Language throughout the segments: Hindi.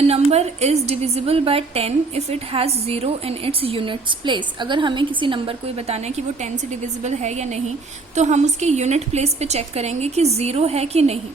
A number is divisible bye 10 if it has 0 in its units place. अगर हमें किसी नंबर को ये बताना है कि वो 10 से डिविजिबल है या नहीं, तो हम उसके यूनिट प्लेस पे चेक करेंगे कि 0 है कि नहीं।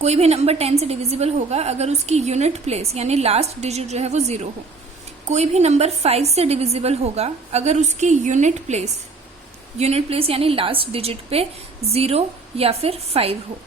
कोई भी नंबर 10 से डिविजिबल होगा अगर उसकी यूनिट प्लेस यानी लास्ट डिजिट जो है वो 0 हो। कोई भी नंबर 5 से डिविजिबल होगा अगर उसकी यूनिट प्लेस यानी लास्ट डिजिट पे 0 या फिर 5 हो।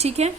ठीक है।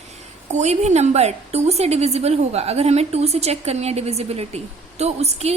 कोई भी नंबर 2 से डिविजिबल होगा, अगर हमें 2 से चेक करनी है डिविजिबिलिटी, तो उसकी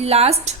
लास्ट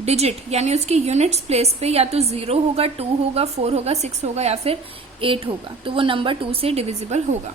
डिजिट यानी उसकी यूनिट्स प्लेस पे या तो 0 होगा, 2 होगा, 4 होगा, 6 होगा या फिर 8 होगा, तो वो नंबर 2 से डिविजिबल होगा।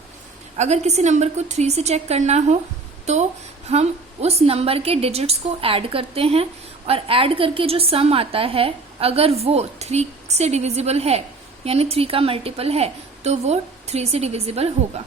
अगर किसी नंबर को 3 से चेक करना हो तो हम उस नंबर के डिजिट्स को ऐड करते हैं और ऐड करके जो सम आता है अगर वो 3 से डिविजिबल है यानी 3 का मल्टीपल है तो वो 3 से डिविजिबल होगा।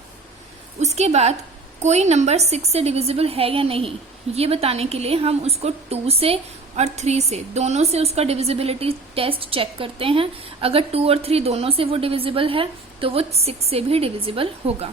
उसके बाद कोई नंबर 6 से डिविजिबल है या नहीं ये बताने के लिए हम उसको 2 से और 3 से दोनों से उसका डिविजिबिलिटी टेस्ट चेक करते हैं। अगर 2 और 3 दोनों से वो डिविजिबल है तो वो 6 से भी डिविजिबल होगा।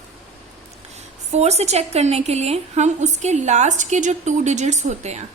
4 से चेक करने के लिए हम उसके लास्ट के जो 2 डिजिट्स होते हैं,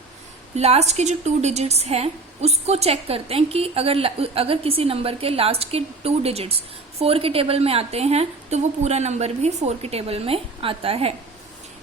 लास्ट के जो 2 डिजिट्स हैं उसको चेक करते हैं कि अगर किसी नंबर के लास्ट के 2 डिजिट्स 4 के टेबल में आते हैं तो वो पूरा नंबर भी 4 के टेबल में आता है।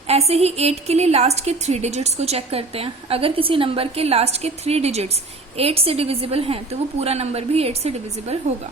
ऐसे ही 8 के लिए लास्ट के 3 डिजिट्स को चेक करते हैं। अगर किसी नंबर के लास्ट के 3 डिजिट्स 8 से डिविजिबल हैं तो वो पूरा नंबर भी 8 से डिविजिबल होगा।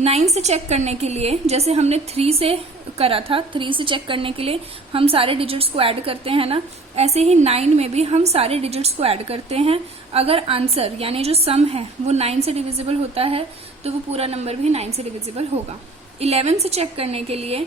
9 से चेक करने के लिए जैसे हमने 3 से करा था, 3 से चेक करने के लिए हम सारे डिजिट्स को ऐड करते हैं ना, ऐसे ही 9 में भी हम सारे डिजिट्स को ऐड करते हैं। अगर आंसर यानी जो सम है वो 9 से डिविजिबल होता है तो वो पूरा नंबर भी 9 से डिविजिबल होगा। 11 से चेक करने के लिए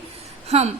हम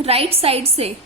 राइट साइड से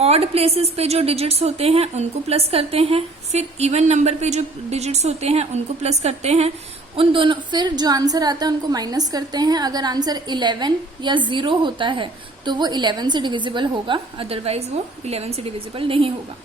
ऑड प्लेसेस पे जो डिजिट्स होते हैं उनको प्लस करते हैं, फिर इवन नंबर पे जो डिजिट्स होते हैं उनको प्लस करते हैं, उन दोनों फिर जो आंसर आता है उनको माइनस करते हैं। अगर आंसर 11 या 0 होता है तो वो 11 से डिविजिबल होगा, अदरवाइज वो 11 से डिविजिबल नहीं होगा।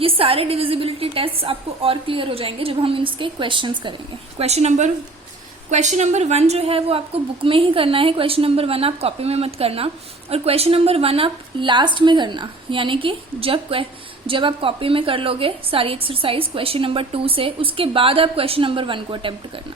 ये सारे डिविजिबिलिटी टेस्ट आपको और क्लियर हो जाएंगे जब हम इसके क्वेश्चंस करेंगे। क्वेश्चन नंबर 1 जो है वो आपको बुक में ही करना है। क्वेश्चन नंबर 1 आप कॉपी में मत करना और क्वेश्चन नंबर 1 आप लास्ट में करना, यानी कि जब आप कॉपी में कर लोगे सारी एक्सरसाइज क्वेश्चन नंबर 2 से, उसके बाद आप क्वेश्चन नंबर 1 को अटेम्प्ट करना।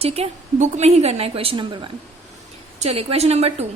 ठीक है, बुक में ही करना है क्वेश्चन नंबर 1। चलिए question number 2,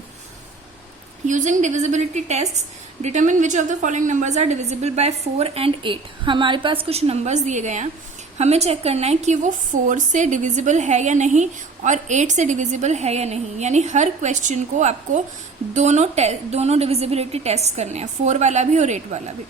using divisibility test determine which of the following numbers are divisible by 4 and 8। हमारे पास कुछ नंबर्स दिए गए हैं, हमें चेक करना है कि वो 4 से डिविजिबल है या नहीं और 8 से डिविजिबल है या नहीं। यानी हर क्वेश्चन को आपको दोनों डिविजिबिलिटी टेस्ट करने हैं, 4 वाला भी और 8 वाला भी।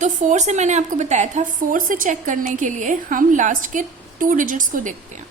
तो 4 से मैंने आपको बताया था, 4 से चेक करने के लिए हम लास्ट के 2 डिजिट्स को देखते हैं।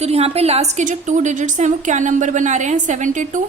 तो यहाँ पे लास्ट के जो 2 डिजिट्स हैं वो क्या नंबर बना रहे हैं, 72।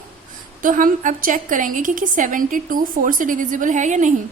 तो हम अब चेक करेंगे कि 72 4 से डिविजिबल है या नहीं।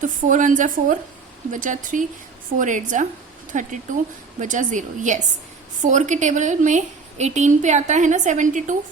तो 4 1 जा 4 बचा 3, 4 8 जा 32 बचा 0। यस, 4 के टेबल में 18 पे आता है ना 72,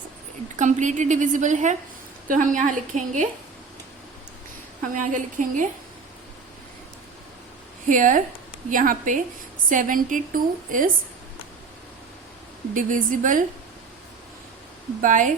कंप्लीटली डिविजिबल है। तो हम यहाँ लिखेंगे हियर, यहाँ पे 72 इज डिविजिबल बाय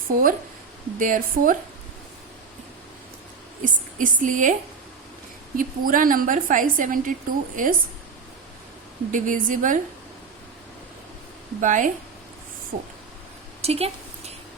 4, देयरफॉर इसलिए ये पूरा नंबर 572 इज डिविजिबल बाय 4। ठीक है।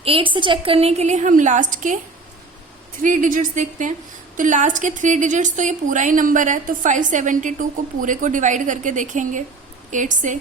8 से चेक करने के लिए हम लास्ट के 3 डिजिट्स देखते हैं। तो लास्ट के 3 डिजिट्स तो ये पूरा ही नंबर है, तो 572 को पूरे को डिवाइड करके देखेंगे 8 से।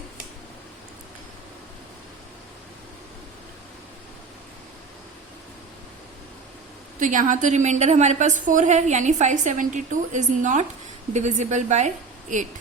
तो यहाँ तो रिमाइंडर हमारे पास 4 है, यानी 572 इज नॉट डिविजिबल बाय 8।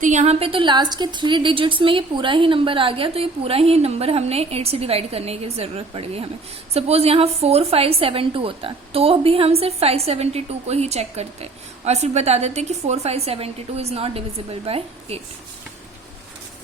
तो यहाँ पे तो लास्ट के 3 डिजिट्स में ये पूरा ही नंबर आ गया, तो ये पूरा ही नंबर हमने 8 से डिवाइड करने की जरूरत पड़ गई हमें। सपोज यहाँ 4572 होता तो भी हम सिर्फ 572 को ही चेक करते और फिर बता देते कि 4572 इज नॉट डिविजिबल बाय 8।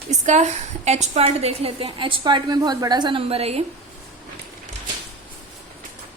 इसका एच पार्ट देख लेते हैं। एच पार्ट में बहुत बड़ा सा नंबर है ये,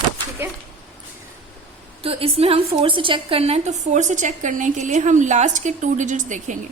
ठीक है। तो इसमें हम 4 से चेक करना है, तो 4 से चेक करने के लिए हम लास्ट के 2 डिजिट्स देखेंगे।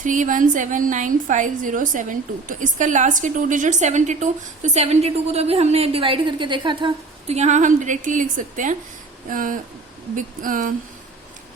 3179507 तो इसका लास्ट के 2 डिजिट 72, तो 72 को तो अभी हमने डिवाइड करके देखा था, तो यहाँ हम डायरेक्टली लिख सकते हैं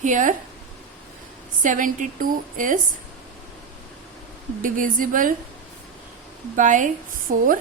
here 72 is divisible by 4,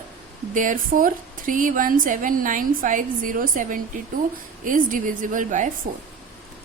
therefore 3179507 is divisible by 4।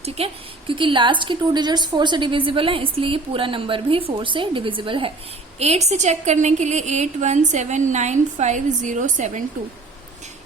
ठीक है, क्योंकि लास्ट के 2 डिजिट्स 4 से डिविजिबल हैं, इसलिए ये पूरा नंबर भी 4 से डिविजिबल है। 8 से चेक करने के लिए 81795072,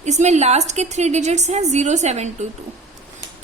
इसमें लास्ट के 3 डिजिट्स हैं 0722,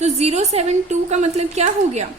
तो 072 का मतलब क्या हो गया,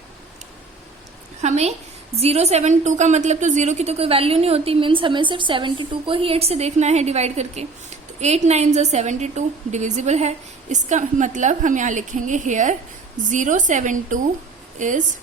हमें 072 का मतलब तो 0 की तो कोई वैल्यू नहीं होती, मीन्स हमें सिर्फ 72 को ही 8 से देखना है डिवाइड करके, तो 8 9 72 डिविजिबल है। इसका मतलब हम यहाँ लिखेंगे here 072 is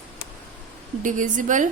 divisible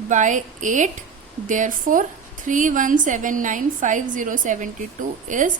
by 8, therefore 3179507 is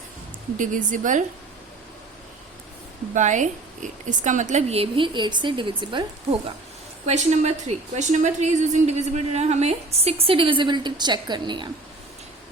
divisible by 8। इसका मतलब ये भी 8 से डिविजिबल होगा। Question number 3 is using divisibility, हमें 6 से डिविजिबिलिटी चेक करनी है।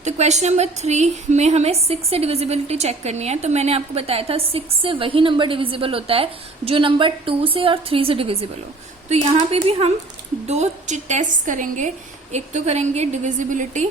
तो क्वेश्चन नंबर 3 में हमें 6 से डिविजिबिलिटी चेक करनी है। तो मैंने आपको बताया था 6 से वही नंबर डिविजिबल होता है जो नंबर 2 से और 3 से डिविजिबल हो। तो यहाँ पे भी हम 2 टेस्ट करेंगे, एक तो करेंगे डिविजिबिलिटी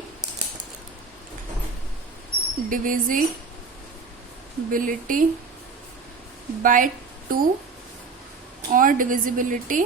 बाय 2 और डिविजिबिलिटी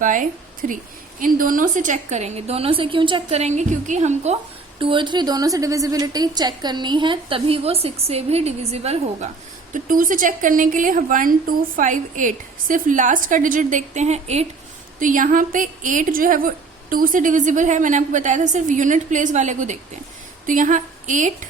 बाय 3, इन दोनों से चेक करेंगे। दोनों से क्यों चेक करेंगे, क्योंकि हमको 2 और 3 दोनों से डिविजिबिलिटी चेक करनी है, तभी वो 6 से भी डिविजिबल होगा। तो 2 से चेक करने के लिए 1 2 5 8, सिर्फ लास्ट का डिजिट देखते हैं 8, तो यहाँ पे 8 जो है वो 2 से डिविजिबल है, मैंने आपको बताया था, सिर्फ यूनिट प्लेस वाले को देखते हैं। तो यहाँ 8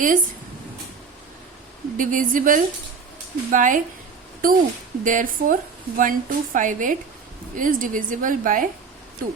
is divisible bye 2, therefore 1258 is divisible bye 2।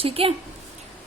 ठीक है,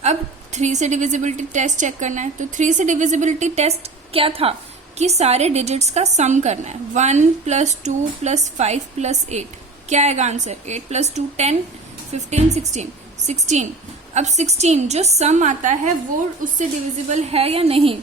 अब 3 से डिविजिबिलिटी टेस्ट चेक करना है। तो 3 से डिविजिबिलिटी टेस्ट क्या था कि सारे डिजिट्स का सम करना है, 1 + 2 + 5 + 8, क्या आएगा आंसर, 8 + 2 10 15 16। अब 16 जो सम आता है वो उससे डिविजिबल है या नहीं,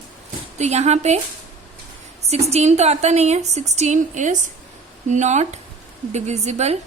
तो यहाँ पे 16 तो आता नहीं है, 16 इज नॉट डिविजिबल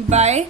बाय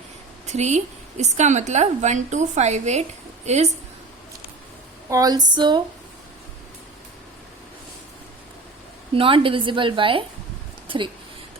3। इसका मतलब 1258 is also not divisible by 3।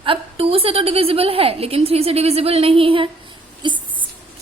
अब 2 से तो डिविजिबल है लेकिन 3 से डिविजिबल नहीं है,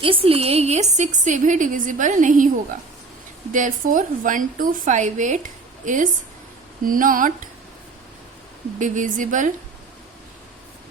इसलिए ये 6 से भी डिविजिबल नहीं होगा। therefore 1258 is not divisible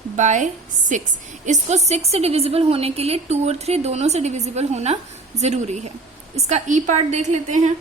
by 6। इसको 6 से डिविजिबल होने के लिए 2 और 3 दोनों से डिविजिबल होना जरूरी है। इसका ई पार्ट देख लेते हैं,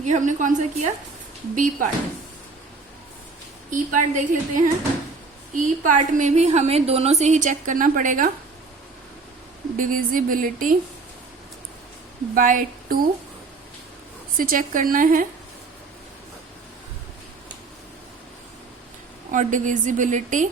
ये हमने कौन सा किया, बी पार्ट। ई पार्ट देख लेते हैं। ई पार्ट में भी हमें दोनों से ही चेक करना पड़ेगा, डिविजिबिलिटी बाय 2 से चेक करना है और डिविजिबिलिटी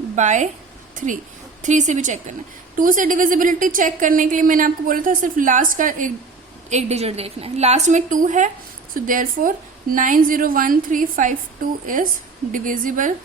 बाय 3 से भी चेक करना है। 2 से डिविजिबिलिटी चेक करने के लिए मैंने आपको बोला था सिर्फ लास्ट का एक डिजिट देखना है, लास्ट में 2 है, so therefore 901352 is divisible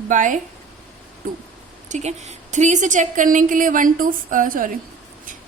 bye 2। ठीक है, 3 से चेक करने के लिए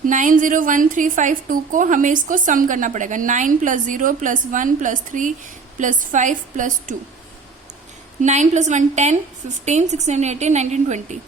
901352 को हमें इसको सम करना पड़ेगा, 9 + 0 + 1 + 3 + 5 + 2, 9 + 1 10 15 16 18 19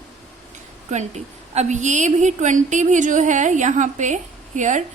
20। अब ये भी 20 भी जो है यहाँ पे here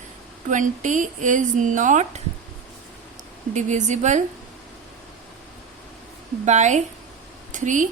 20 is not divisible by 3,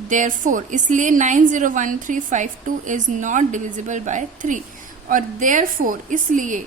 therefore इसलिए 901352 इज नॉट डिविजिबल बाय 3 और देयरफॉर इसलिए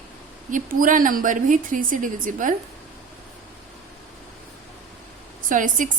ये पूरा नंबर भी 6 से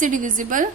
डिविजिबल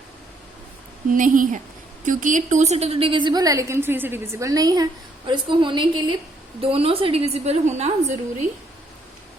नहीं है, क्योंकि ये 2 से तो डिविजिबल है लेकिन 3 से डिविजिबल नहीं है, और इसको होने के लिए दोनों से डिविजिबल होना जरूरी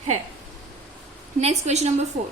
है। नेक्स्ट क्वेश्चन नंबर 4,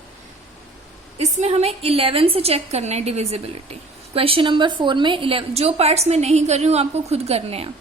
इसमें हमें 11 से चेक करना है डिविजिबिलिटी। क्वेश्चन नंबर 4 में 11 जो पार्ट्स मैं नहीं कर रही हूँ आपको खुद करने हैं।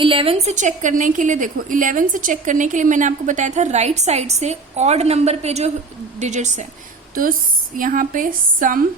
11 से चेक करने के लिए देखो, 11 से चेक करने के लिए मैंने आपको बताया था राइट साइड से ऑड नंबर पे जो डिजिट्स है, तो यहाँ पे sum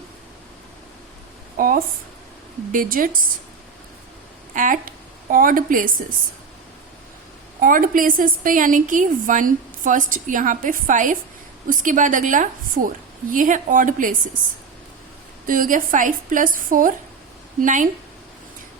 of digits at odd places, odd places पे यानी कि 1 फर्स्ट यहाँ पे 5, उसके बाद अगला 4, ये है ऑड प्लेसेस। तो ये हो गया 5 + 4 9।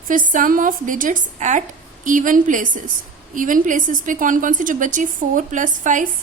फिर sum of digits at even places, even places पे कौन कौन से जो बची 4 + 5,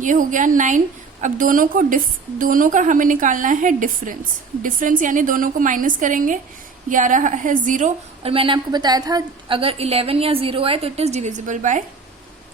ये हो गया 9। अब दोनों का हमें निकालना है डिफरेंस, डिफरेंस यानी दोनों को माइनस करेंगे, ये आ रहा है 0। और मैंने आपको बताया था अगर 11 या 0 आए तो it is divisible bye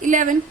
11।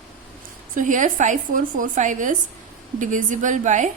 So here 5445 is divisible bye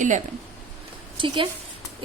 11। ठीक है,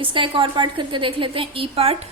इसका एक और पार्ट करके देख लेते हैं, ई पार्ट।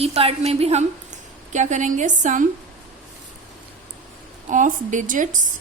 ई पार्ट में भी हम क्या करेंगे, sum of digits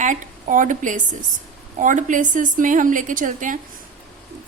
at odd places, odd places में हम लेके चलते हैं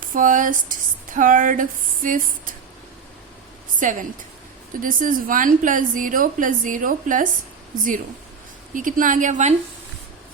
1st, 3rd, 5th, 7th। तो दिस इज 1 + 0 + 0 + 0, ये कितना आ गया 1।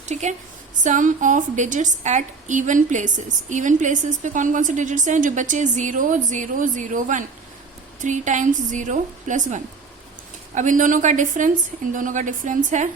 ठीक है, sum of digits at even places, even places पे कौन कौन से डिजिट्स हैं जो बचे 0 0 0 1, 3 × 0 + 1। अब इन दोनों का डिफरेंस, इन दोनों का डिफरेंस है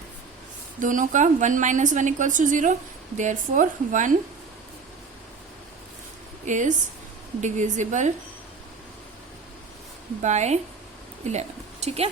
दोनों का 1 - 1 = 0, देयरफॉर 1 is divisible by 11। ठीक है,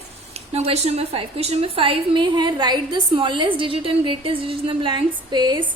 now question number 5। Question number 5 में है right the smallest digit and greatest digit in the blank space.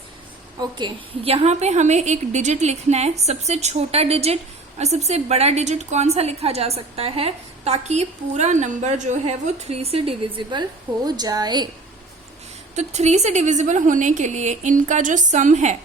Okay, यहाँ पे हमें एक डिजिट लिखना है, सबसे छोटा डिजिट और सबसे बड़ा डिजिट कौन सा लिखा जा सकता है, ताकि ये पूरा नंबर जो है वो 3 से डिविजिबल हो जाए। तो 3 से डिविजिबल होने के लिए इनका जो सम है,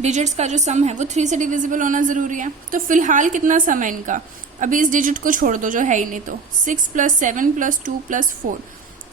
डिजिट्स का जो सम है वो 3 से डिविजिबल होना जरूरी है। तो फिलहाल कितना सम है इनका, अभी इस डिजिट को छोड़ दो जो है ही नहीं, तो 6 + 7 + 2 + 4,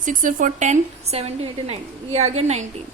6 और 4 10, 17 18 19, ये आ गया 19।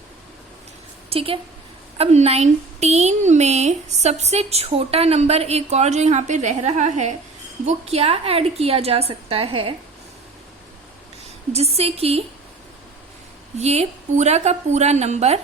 ठीक है, अब 19 में सबसे छोटा नंबर एक और जो यहाँ पे रह रहा है वो क्या ऐड किया जा सकता है जिससे कि ये पूरा का पूरा नंबर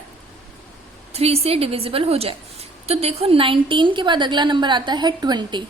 3 से डिविजिबल हो जाए। तो देखो 19 के बाद अगला नंबर आता है 20,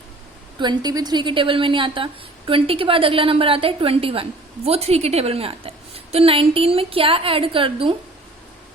20 भी 3 के टेबल में नहीं आता। 20 के बाद अगला नंबर आता है 21, वो 3 के टेबल में आता है। तो 19 में क्या ऐड कर दूं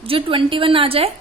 जो 21 आ जाए,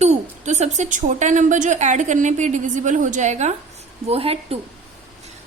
2। तो सबसे छोटा नंबर जो ऐड करने पे डिविजिबल हो जाएगा वो है 2,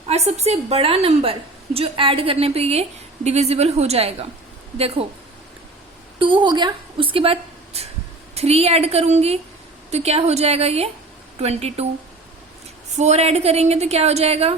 और सबसे बड़ा नंबर जो ऐड करने पे ये डिविजिबल हो जाएगा, देखो 2 हो गया, उसके बाद 3 ऐड करूंगी तो क्या हो जाएगा ये 22, 4 ऐड करेंगे तो क्या हो जाएगा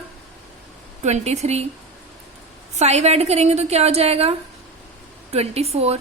23, 5 ऐड करेंगे तो क्या हो जाएगा 24,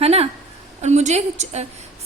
है ना। और मुझे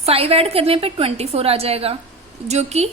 5 ऐड करने पे 24 आ जाएगा जो कि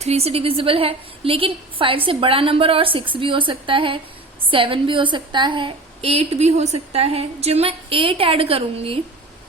3 से डिविजिबल है, लेकिन 5 से बड़ा नंबर और 6 भी हो सकता है, 7 भी हो सकता है, 8 भी हो सकता है। जब मैं 8 ऐड करूंगी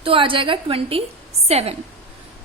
तो आ जाएगा 27,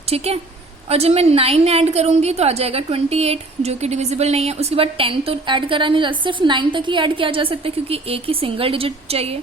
ठीक है। और जब मैं 9 ऐड करूंगी तो आ जाएगा 28 जो कि डिविजिबल नहीं है। उसके बाद 10 तो ऐड करा नहीं जा सकता, सिर्फ 9 तक ही ऐड किया जा सकता है क्योंकि एक ही सिंगल डिजिट चाहिए।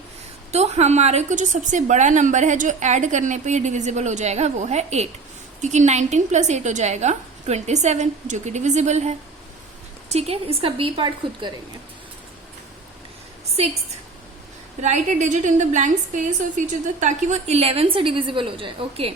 तो हमारे को जो सबसे बड़ा नंबर है जो ऐड करने पे ये डिविजिबल हो जाएगा वो है 8, क्योंकि 19 + 8 हो जाएगा 27 जो कि डिविजिबल है, ठीक है। इसका बी पार्ट खुद करेंगे। 6th, right A digit in the blank space of each other, ताकि वो 11 से डिविजिबल हो जाए। ओके,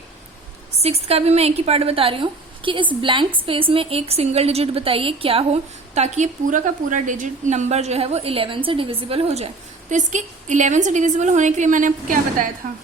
6th का भी मैं एक ही पार्ट बता रही हूँ कि इस ब्लैंक स्पेस में एक सिंगल डिजिट बताइए क्या हो ताकि ये पूरा का पूरा डिजिट नंबर जो है वो 11 से डिविजिबल हो जाए। तो इसके 11 से डिविजिबल होने के लिए मैंने आपको क्या बताया था,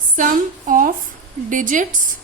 sum of digits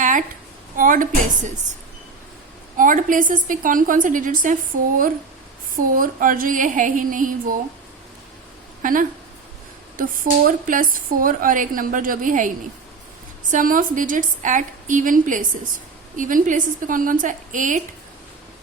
at odd places. Odd places पे कौन कौन से डिजिट्स हैं, 4 4 और जो ये है ही नहीं वो, है ना। तो 4 + 4 और एक नंबर जो भी है ही नहीं। Sum of digits at even places, even places पे कौन कौन सा, 8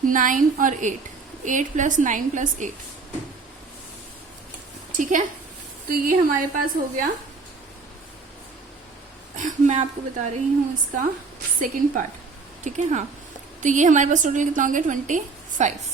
9 और 8, 8 + 9 + 8, ठीक है। तो ये हमारे पास हो गया, मैं आपको बता रही हूं इसका सेकंड पार्ट, ठीक है। हाँ, तो ये हमारे पास टोटल कितना हो गया 25।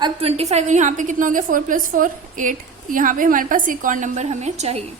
अब 25 यहाँ पे कितना हो गया 4 + 4 8। यहाँ पे हमारे पास एक और नंबर हमें चाहिए।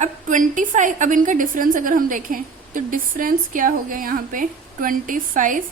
अब 25, अब इनका डिफरेंस अगर हम देखें तो डिफरेंस क्या हो गया यहाँ पे 25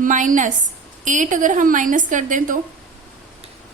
माइनस 8 अगर हम माइनस कर दें तो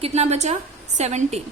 कितना बचा 17।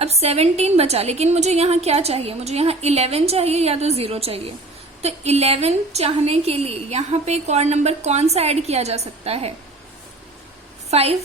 अब 17 बचा, लेकिन मुझे यहाँ क्या चाहिए, मुझे यहाँ 11 चाहिए या तो 0 चाहिए। तो 11 चाहने के लिए यहाँ पे एक और नंबर कौन सा ऐड किया जा सकता है 5,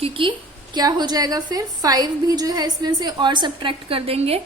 क्योंकि क्या हो जाएगा फिर 5 भी जो है इसमें से और सब्ट्रैक्ट कर देंगे,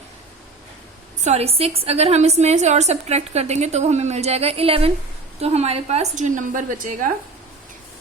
सॉरी 6 अगर हम इसमें से और सब्ट्रैक्ट कर देंगे तो वो हमें मिल जाएगा 11। तो हमारे पास जो नंबर बचेगा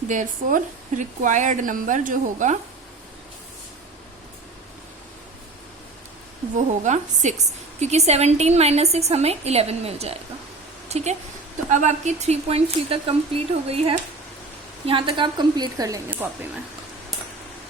देयरफॉर रिक्वायर्ड नंबर जो होगा वो होगा 6, क्योंकि 17 माइनस 6 हमें 11 मिल जाएगा। ठीक है, तो अब आपकी 3.3 तक कंप्लीट हो गई है। यहाँ तक आप कंप्लीट कर लेंगे कॉपी में।